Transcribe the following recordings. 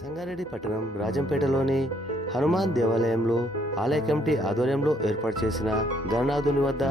సంగారెడ్డి పట్టణం రాజంపేటలోని హనుమాన్ దేవాలయంలో ఆలయ కమిటీ ఆధ్వర్యంలో ఏర్పాటు చేసిన గణనాథుని వద్ద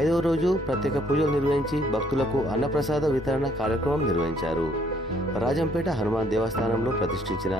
5వ రోజు ప్రత్యేక పూజలు నిర్వహించి భక్తులకు అన్నప్రసాద వితరణ కార్యక్రమం నిర్వహించారు. రాజంపేట హనుమాన్ దేవస్థానంలో ప్రతిష్ఠించిన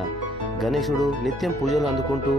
గణేశుడు నిత్యం పూజలు అందుకుంటూ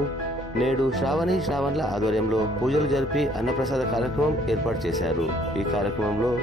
నేడు శ్రావణుల ఆధ్వర్యంలో పూజలు జరిపి అన్నప్రసాద కార్యక్రమం ఏర్పాటు చేశారు. ఈ కార్యక్రమంలో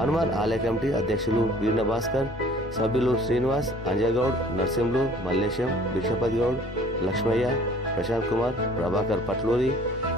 హనుమాన్ ఆలయ కమిటీ అధ్యక్షులు వీర్ణ భాస్కర్, సభ్యులు శ్రీనివాస్, అంజయగౌడ్, నర్సింహులు, మల్లేశం, భిక్షపతి గౌడ్, లక్ష్మయ్య, ప్రశాంత్ కుమార్, ప్రభాకర్ పట్లూరి,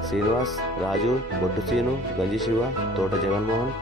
శ్రీనివాస్, రాజు, బొట్టు సీను, గంజి శివ, తోట జగన్మోహన్,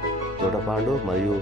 తోట పాండు మరియు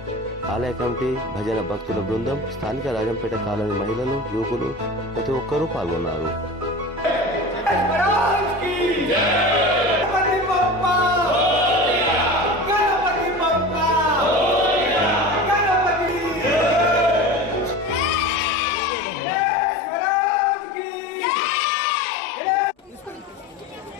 ఆలయ కమిటీ, భజన భక్తుల బృందం, స్థానిక రాజంపేట కాలనీ మహిళలు, యువకులు ప్రతి ఒక్కరూ పాల్గొన్నారు.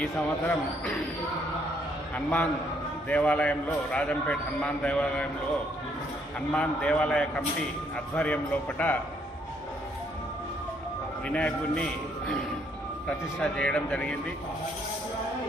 ఈ సంవత్సరం హనుమాన్ దేవాలయంలో రాజంపేట హనుమాన్ దేవాలయంలో హనుమాన్ దేవాలయ కమిటీ ఆధ్వర్యంలో వినాయకుడిని ప్రతిష్ట చేయడం జరిగింది.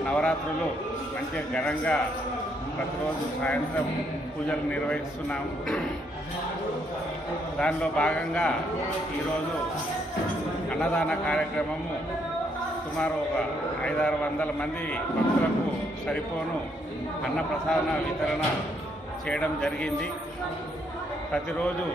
నవరాత్రులు మంచిగా ఘనంగా ప్రతిరోజు సాయంత్రం పూజలు నిర్వహిస్తున్నాము. దానిలో భాగంగా ఈరోజు అన్నదాన కార్యక్రమము సుమారు ఒక 500-600 మంది భక్తులకు సరిపోను అన్నప్రసాద వితరణ చేయడం జరిగింది. ప్రతిరోజు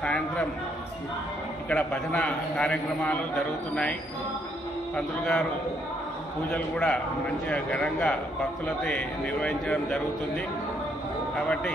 సాయంత్రం ఇక్కడ భజన కార్యక్రమాలు జరుగుతున్నాయి. పంతులు గారు పూజలు కూడా మంచిగా ఘనంగా భక్తులతో నిర్వహించడం జరుగుతుంది. కాబట్టి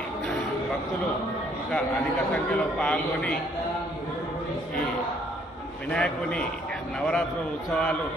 భక్తులు ఇంకా అధిక సంఖ్యలో పాల్గొని ఈ వినాయకుని నవరాత్రి ఉత్సవాలు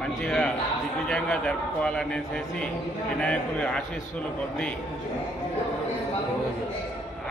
మంచిగా దిగ్విజయంగా జరుపుకోవాలనేసి వినాయకుని ఆశీస్సులు పొంది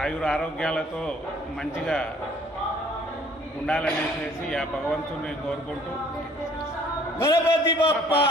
ఆయురారోగ్యాలతో మంచిగా ఉండాలనేసి ఆ భగవంతుని కోరుకుంటూ గణపతి బప్పా